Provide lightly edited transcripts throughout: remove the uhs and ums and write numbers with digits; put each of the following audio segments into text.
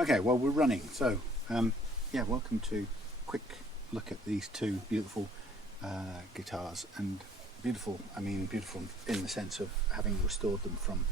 Okay, well we're running, so yeah, welcome to a quick look at these two beautiful guitars. And beautiful, I mean beautiful in the sense of having restored them from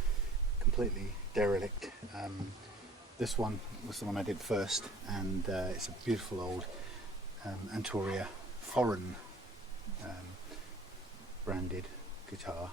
completely derelict. This one was the one I did first, and it's a beautiful old Antoria Foreign branded guitar,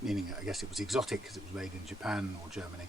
meaning I guess it was exotic because it was made in Japan or Germany.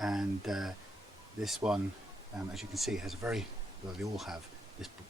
And this one, as you can see, has a very, well, they all have,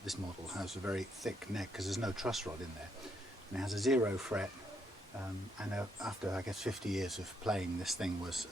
this model has a very thick neck because there's no truss rod in there, and it has a 0 fret, and after I guess 50 years of playing, this thing was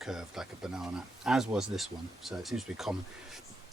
curved like a banana, as was this one, so it seems to be common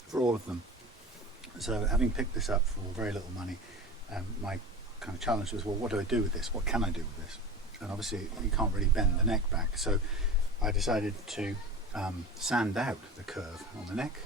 for all of them. So having picked this up for very little money, my kind of challenge was, well, what do I do with this? What can I do with this? And obviously you can't really bend the neck back, so I decided to sand out the curve on the neck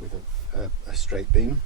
with a straight beam,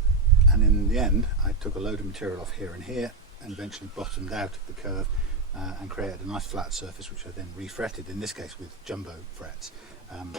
and in the end I took a load of material off here and here and eventually bottomed out the curve and created a nice flat surface, which I then refretted, in this case with jumbo frets, and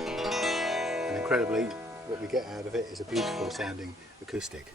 incredibly what we get out of it is a beautiful sounding acoustic.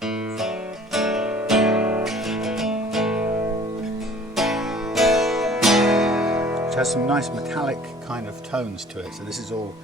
Which has some nice metallic kind of tones to it. So this is all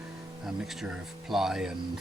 a mixture of ply and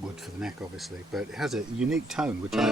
wood for the neck obviously, but it has a unique tone which I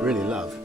really love.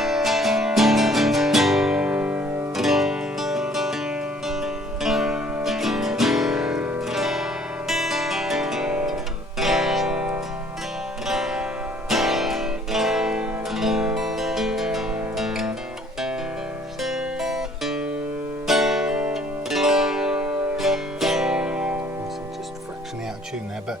Tune there, but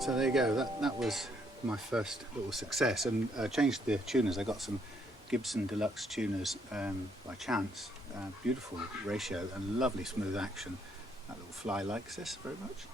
so there you go. That was my first little success, and I changed the tuners. I got some Gibson Deluxe tuners by chance. Beautiful ratio and lovely smooth action. That little fly likes this very much.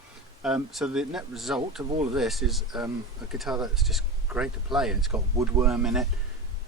So the net result of all of this is a guitar that's just great to play, and it's got woodworm in it,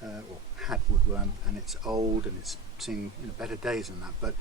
well, had woodworm, and it's old and it's seen better days than that, but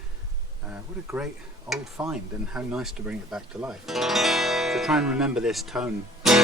what a great old find, and how nice to bring it back to life. So try and remember this tone. Sort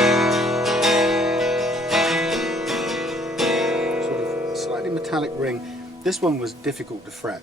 of a slightly metallic ring. This one was difficult to fret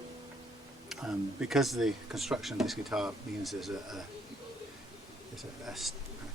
because the construction of this guitar means there's a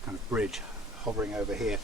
kind of bridge hovering over here.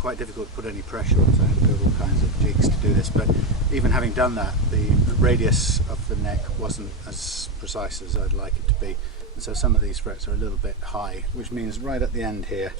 Quite difficult to put any pressure on, so I had to build all kinds of jigs to do this, but even having done that, the radius of the neck wasn't as precise as I'd like it to be, and so some of these frets are a little bit high, which means right at the end here,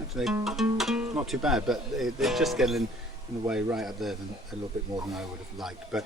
actually not too bad, but they just get in the way right up there, a little bit more than I would have liked. But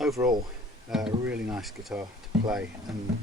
overall, a really nice guitar to play, and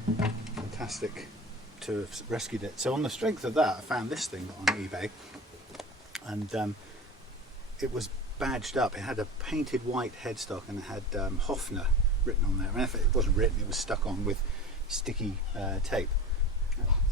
fantastic to have rescued it. So on the strength of that, I found this thing on eBay, and it was badged up. It had a painted white headstock, and it had Hofner written on there. I mean, if it wasn't written, it was stuck on with sticky tape.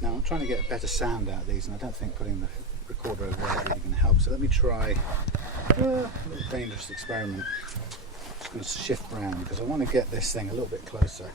Now I'm trying to get a better sound out of these, and I don't think putting the recorder over there is really going to help. So let me try a little dangerous experiment. I'm just going to shift round because I want to get this thing a little bit closer.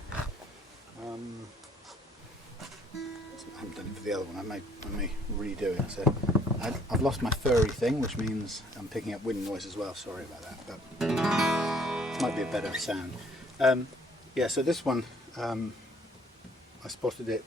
I haven't done it for the other one. I may redo it. So I've lost my furry thing, which means I'm picking up wind noise as well. Sorry about that, but it might be a better sound. Yeah, so this one, I spotted it,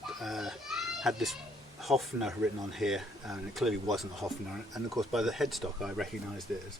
had this Hofner written on here, and it clearly wasn't a Hofner. And of course, by the headstock, I recognised it as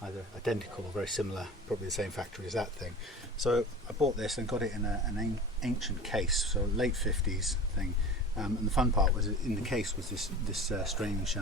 either identical or very similar, probably the same factory as that thing. So I bought this and got it in an ancient case, so late 50s thing. And the fun part was, in the case was this strange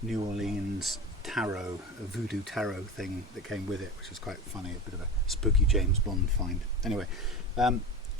New Orleans tarot, a voodoo tarot thing that came with it, which was quite funny, a bit of a spooky James Bond find. Anyway,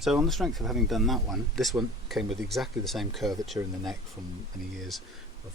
so on the strength of having done that one, this one came with exactly the same curvature in the neck from many years of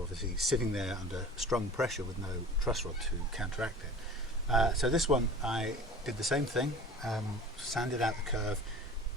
obviously sitting there under strong pressure with no truss rod to counteract it. So this one I did the same thing, sanded out the curve,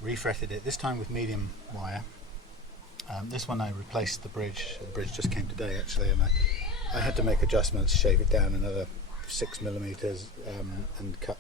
refretted it, this time with medium wire. This one I replaced the bridge just came today actually, and I had to make adjustments, shave it down another 6 millimeters, and cut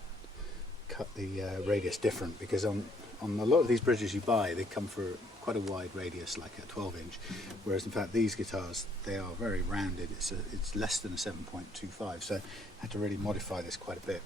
cut the radius different, because on a lot of these bridges you buy, they come for quite a wide radius, like a 12-inch, whereas in fact these guitars, they are very rounded. It's less than a 7.25, so I had to really modify this quite a bit.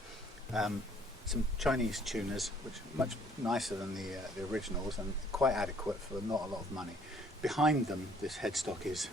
Some Chinese tuners, which are much nicer than the originals and quite adequate for not a lot of money. Behind them, this headstock is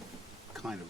kind of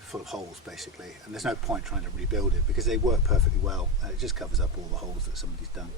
full of holes basically, and there's no point trying to rebuild it because they work perfectly well. It just covers up all the holes that somebody's done.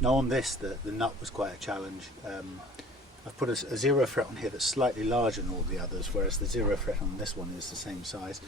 Now on this, the nut was quite a challenge. I've put a 0 fret on here that's slightly larger than all the others, whereas the 0 fret on this one is the same size.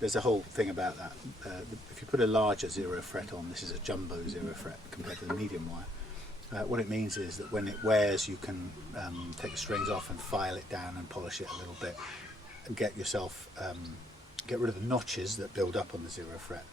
There's a whole thing about that. If you put a larger 0 fret on, this is a jumbo 0 fret compared to the medium wire. What it means is that when it wears, you can take the strings off and file it down and polish it a little bit, and get yourself get rid of the notches that build up on the 0 fret,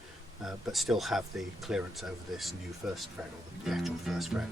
but still have the clearance over this new first fret, or the actual first fret.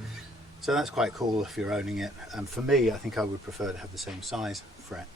So that's quite cool if you're owning it. For me, I think I would prefer to have the same size fret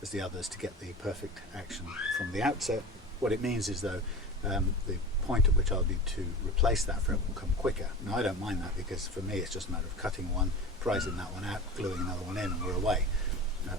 as the others to get the perfect action from the outset. What it means is though, the point at which I'll need to replace that fret will come quicker. Now I don't mind that, because for me it's just a matter of cutting one, prizing that one out, gluing another one in, and we're away.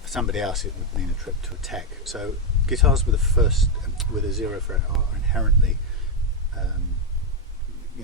For somebody else it would mean a trip to a tech. So guitars with a 0 fret are inherently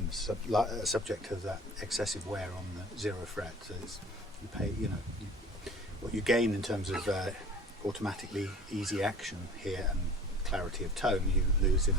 subject to that excessive wear on the 0 fret. So you pay, what you gain in terms of automatically easy action here and clarity of tone, you lose in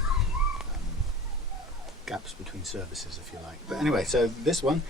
gaps between services, if you like. But anyway, so this one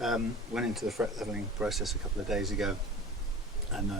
went into the fret leveling process a couple of days ago, and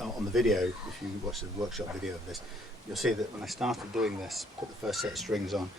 on the video, if you watch the workshop video of this, you'll see that when I started doing this, put the first set of strings on,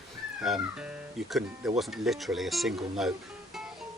there wasn't literally a single note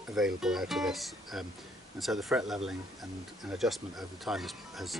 available out of this, and so the fret leveling and adjustment over time has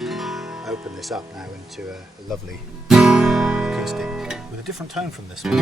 opened this up now into a lovely acoustic with a different tone from this one.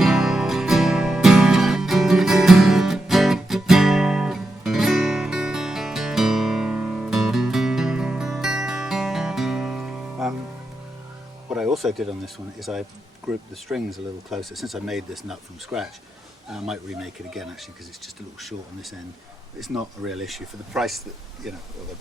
What I also did on this one is I grouped the strings a little closer. Since I made this nut from scratch, and I might remake it again actually, because it's just a little short on this end. It's not a real issue for the price that, or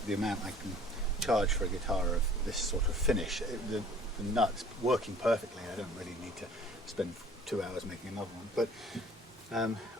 the amount I can charge for a guitar of this sort of finish. The nut's working perfectly. I don't really need to spend 2 hours making another one. But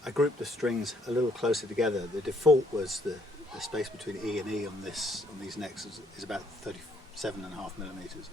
I grouped the strings a little closer together. The default was the space between E and E on these necks is about 37.5 millimeters.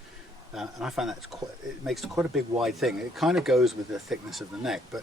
And I find that it makes quite a big wide thing. It kind of goes with the thickness of the neck, but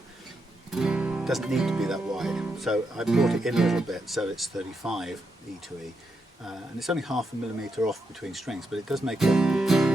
it doesn't need to be that wide. So I brought it in a little bit, so it's 35 E to E, and it's only 0.5 millimeter off between strings, but it does make a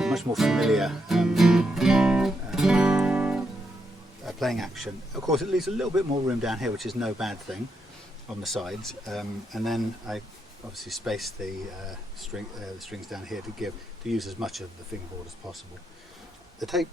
much more familiar playing action. Of course, it leaves a little bit more room down here, which is no bad thing, on the sides, and then I obviously space the strings down here to use as much of the fingerboard as possible. The tape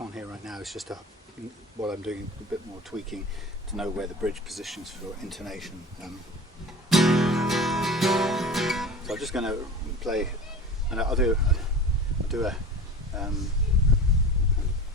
on here right now is just while I'm doing a bit more tweaking to know where the bridge positions for intonation. So I'm just going to play, and I'll do a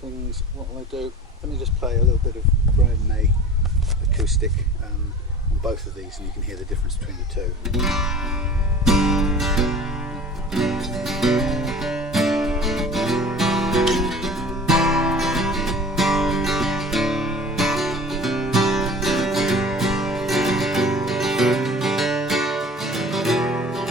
things. What will I do? Let me just play a little bit of Brian May acoustic on both of these, and you can hear the difference between the two.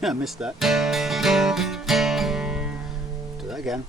I missed that. Do that again.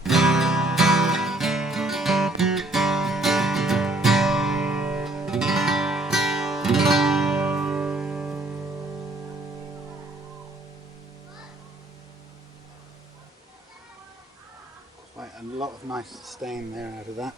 Quite a lot of nice sustain there out of that.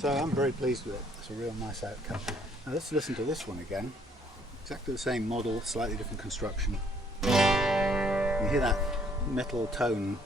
So I'm very pleased with it. It's a real nice outcome. Now let's listen to this one again. Exactly the same model, slightly different construction. You hear that metal tone.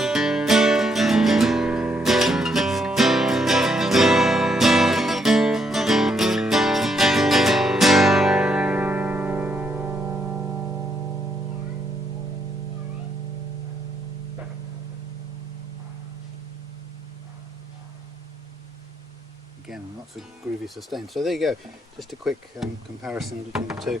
again, lots of groovy sustain. So there you go, just a quick comparison between the two.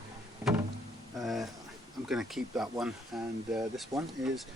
I'm going to keep that one, and this one is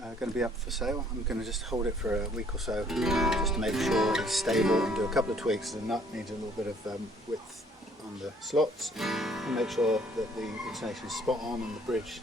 going to be up for sale. I'm going to just hold it for a week or so just to make sure it's stable and do a couple of tweaks. The nut needs a little bit of width on the slots, and make sure that the intonation is spot on and the bridge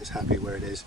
is happy where it is.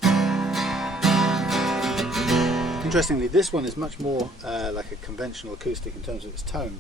Interestingly, this one is much more like a conventional acoustic in terms of its tone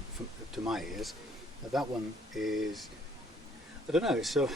to my ears. That one is, I don't know, it's a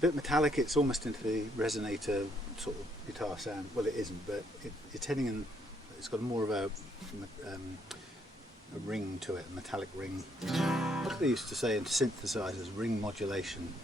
bit metallic. It's almost into the resonator sort of guitar sound. Well, it isn't, but it's heading in. It's got more of a ring to it, a metallic ring. What they used to say in synthesizers, ring modulation.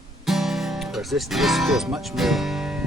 Whereas this feels much more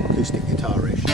acoustic guitar-ish.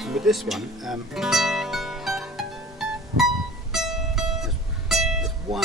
And with this one, there's one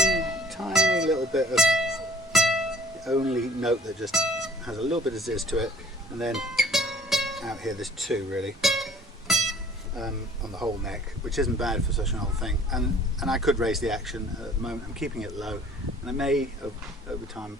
tiny little bit of the only note that just has a little bit of zizz to it, and then out here there's two really on the whole neck, which isn't bad for such an old thing. And I could raise the action. At the moment I'm keeping it low, and I may over time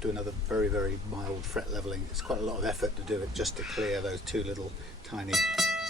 do another very, very mild fret leveling. It's quite a lot of effort to do it just to clear those two little tiny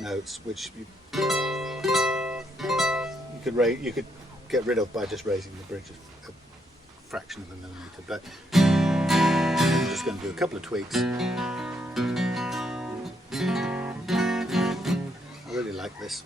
notes, which you could get rid of by just raising the bridge a fraction of a millimeter. But I'm just going to do a couple of tweaks. I really like this.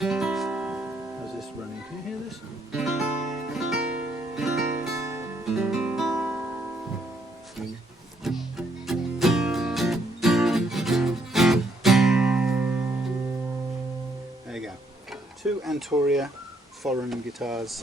How's this running? Can you hear this? There you go. Two Antoria Foreign guitars,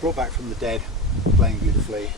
brought back from the dead, playing beautifully.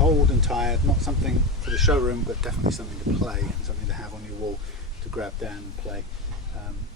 Old and tired, not something for the showroom, but definitely something to play and something to have on your wall to grab down and play.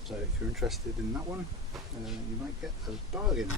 So if you're interested in that one, you might get a bargain.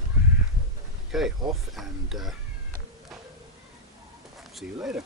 Okay, off, and see you later.